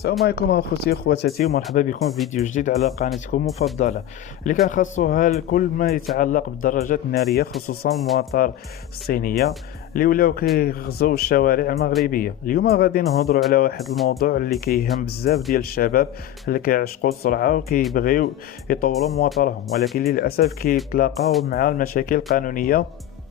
السلام عليكم اخوتي اخواتاتي ومرحبا بكم في فيديو جديد على قناتكم المفضله اللي كنخصوها لكل ما يتعلق بالدراجات الناريه، خصوصا المواطر الصينيه اللي ولاو كيغزو الشوارع المغربيه. اليوم غادي نهضروا على واحد الموضوع اللي كيهم بزاف ديال الشباب اللي كيعشقوا السرعه وكيبغيو يطوروا مواطرهم، ولكن للاسف كيتلاقاو مع المشاكل القانونيه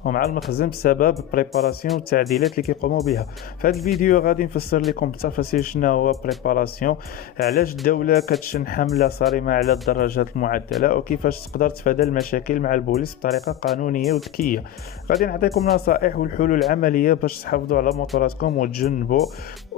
ومع المخزن بسبب بريباراسيون والتعديلات اللي كيقوموا بها. في هذا الفيديو غادي نفسر لكم بالتفاصيل شنو هو بريباراسيون، علاش الدوله كتشن حمله صارمه على الدراجات المعدله، وكيفاش تقدر تفادى المشاكل مع البوليس بطريقه قانونيه وذكيه. غادي نعطيكم نصائح والحلول العمليه باش تحافظوا على موتوراتكم وتجنبوا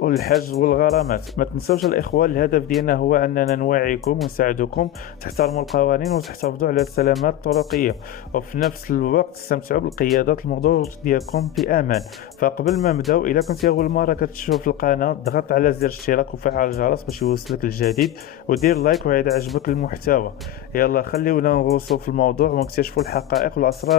الحجز والغرامات. ما تنسوش الاخوان، الهدف ديالنا هو اننا نوعيكم ونساعدكم تحترموا القوانين وتحافظوا على السلامات الطرقيه، وفي نفس الوقت تستمتعوا بالقيادات المرور ديالكم بامان. فقبل ما نبداو، الا كنت اول مره كتشوف القناه ضغط على زر الاشتراك وفعل الجرس باش يوصلك الجديد، ودير لايك واذا عجبك المحتوى. يلا خليونا نغوصوا في الموضوع ونكتشفوا الحقائق والاسرار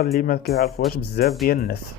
اللي ما كيعرفوهاش بزاف ديال الناس.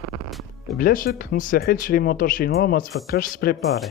بلا شك مستحيل تشري موتور شينوا ما تفكرش تبريباري.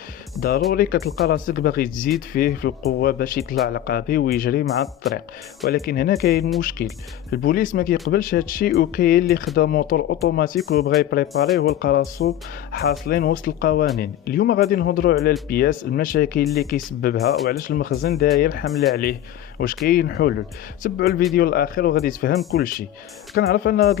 ضروري كتلقى راسك باغي تزيد فيه في القوه باش يطلع لقابي ويجري مع الطريق، ولكن هنا كاين مشكل. البوليس ما كيقبلش هادشي، وكاين اللي خدا موتور اوتوماتيك وبغى يبريباري والقى راسو حاصلين وسط القوانين. اليوم غادي نهضروا على البياس، المشاكل اللي كيسببها، وعلاش المخزن داير حمله عليه، واش كاين حلول. تبعوا الفيديو الاخير وغادي تفهم كل شيء. كنعرف ان هذا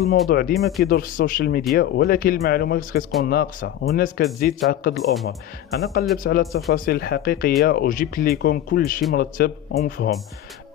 الموضوع ديما كيدور في السوشيال ميديا، ولكن المعلومات كتكون ناقصه والناس كتزيد تعقد الامور. انا قلبت على التفاصيل الحقيقيه وجبت لكم كل شيء مرتب ومفهوم.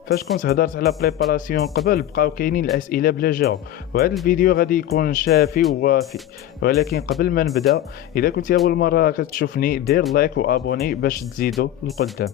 فاش كنت هضرت على بريباراسيون قبل، بقاو كاينين الاسئله بلا جواب، وهذا الفيديو غادي يكون شافي ووافي. ولكن قبل ما نبدا، اذا كنت اول مره كتشوفني دير لايك وابوني باش تزيدوا للقدام.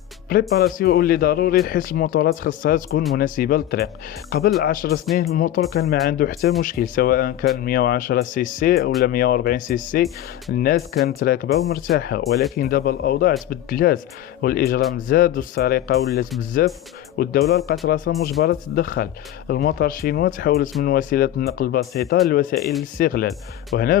بريباراسيون اللي ضروري، حيت الموتورات خصها تكون مناسبه للطريق. قبل 10 سنين الموتور كان ما عنده حتى مشكل، سواء كان 110 سي سي ولا 140 سي سي، الناس كانت راكبه ومرتاحه. ولكن دابا الاوضاع تبدلات والاجرام زاد والسرقه ولات بزاف، والدوله لقات راسها مجبره تتدخل. الموتور شينوا تحولت من وسيله النقل بسيطه لوسائل الاستغلال، وهنا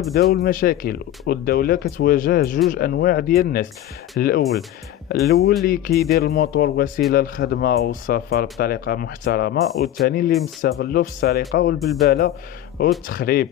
بداو المشاكل. والدوله كتواجه جوج انواع ديال الناس. الاول اللي كيدير الموتور وسيله للخدمه والسفر بطريقه محترمه، والثاني اللي مستغلو في السرقه والبلبله والتخريب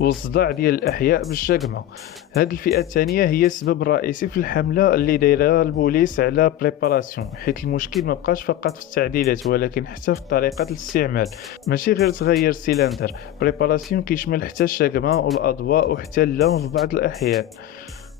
والصداع ديال الاحياء بالشقمه. هذه الفئه الثانيه هي السبب الرئيسي في الحمله اللي دايرها البوليس على بريباراسيون، حيت المشكل ما بقاش فقط في التعديلات ولكن حتى في طريقه الاستعمال. ماشي غير تغير السيلندر، بريباراسيون كيشمل حتى الشقمه والاضواء وحتى اللون في بعض الاحيان.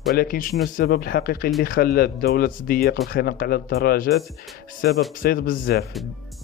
ولكن شنو السبب الحقيقي اللي خلى الدولة تضيق الخناق على الدراجات؟ السبب بسيط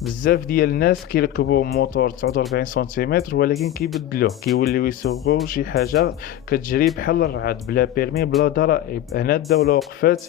بزاف ديال الناس كيركبوا موتور 49 سنتيمتر ولكن كيبدلوه، كيوليو يسوقوا شي حاجه كتجري بحال الرعد، بلا بيرمي بلا ضرائب. هنا الدوله وقفات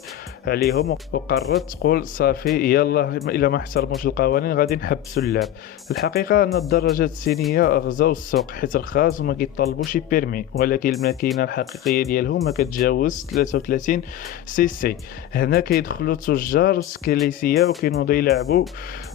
عليهم وقررت تقول صافي يلا، الا ما احترموش القوانين غادي نحبسوا اللعب. الحقيقه ان الدراجات الصينيه غزاو السوق حيت رخاص وما كيطالبوش بيرمي، ولكن الماكينه الحقيقيه ديالهم ما كتجاوز 33 سي سي. هنا كيدخلوا التجار والسكليسيه وكينوضوا يلعبوا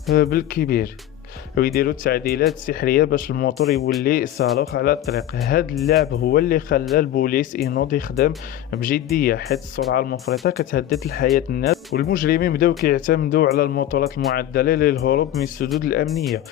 بالكبير ويديروا التعديلات السحريه باش الموتور يولي صاروخ على الطريق. هذا اللعب هو اللي خلى البوليس ينوض يخدم بجديه، حيت السرعه المفرطه كتهدد الحياه الناس، والمجرمين بداو كيعتمدوا على الموتورات المعدله للهروب من السدود الامنيه.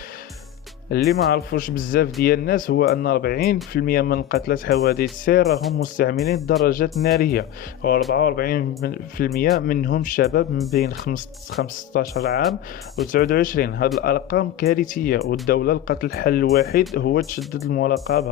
اللي ما عرفوش بزاف ديال الناس هو ان 40% من قتلة حوادث السير راهم مستعملين الدراجات الناريه، و44% منهم شباب من بين 15 عام و29. هاد الارقام كارثيه، والدوله لقات الحل الوحيد هو تشدد المراقبه.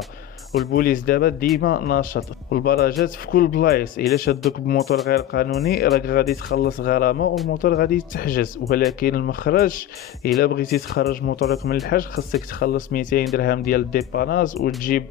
والبوليس دابا ديما ناشط، والبراجات في كل بلايص. الا شدوك بموتور غير قانوني راك غادي تخلص غرامه والموتور غادي يتحجز. ولكن المخرج، الا بغيتي تخرج موتورك من الحجز خاصك تخلص 200 درهم ديال الديباناز وتجيب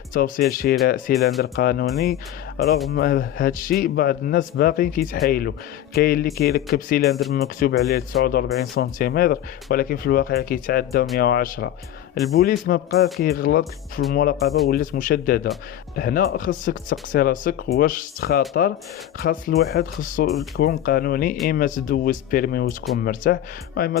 توصيل شراء سيلندر قانوني. رغم هادشي بعض الناس باقي كيتحايلوا. كاين اللي كيركب سيلندر مكتوب عليه 49 سنتيمتر ولكن في الواقع كيتعدى 110. البوليس ما بقى كيغلط في المراقبه ولات مشدده. هنا خصك تسقسي راسك واش تخاطر. خاص الواحد خصو يكون قانوني، اما تدوز بيرمي وتكون مرتاح، واما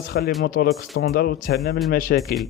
تخلي موتورك ستاندر وتهنى من المشاكل.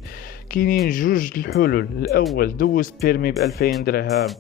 كاينين جوج الحلول. الاول دوز بيرمي ب 2000 درهم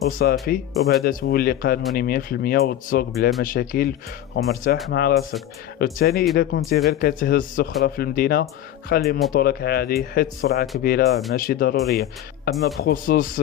وصافي، وبهذا تولي قانوني 100% وتسوق بلا مشاكل ومرتاح مع راسك. والثاني اذا كنتي غير كتهز السخرة في المدينة خلي موتورك عادي حيت السرعة كبيرة ماشي ضرورية. اما بخصوص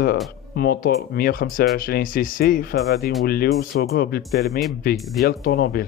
موتور 125 سي سي فغادي نوليو سوقوه بالبيرمي بي ديال الطوموبيل.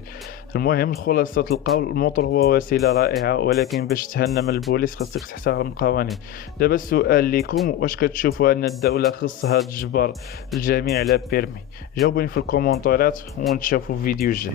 المهم الخلاصه تلقاو الموتور هو وسيله رائعه، ولكن باش تهنى من البوليس خاصك تحترم القوانين. دابا السؤال لكم، واش كتشوفوا ان الدوله خصها تجبر الجميع على بيرمي؟ جاوبوني في الكومنتات ونتشافوا في فيديو جاي.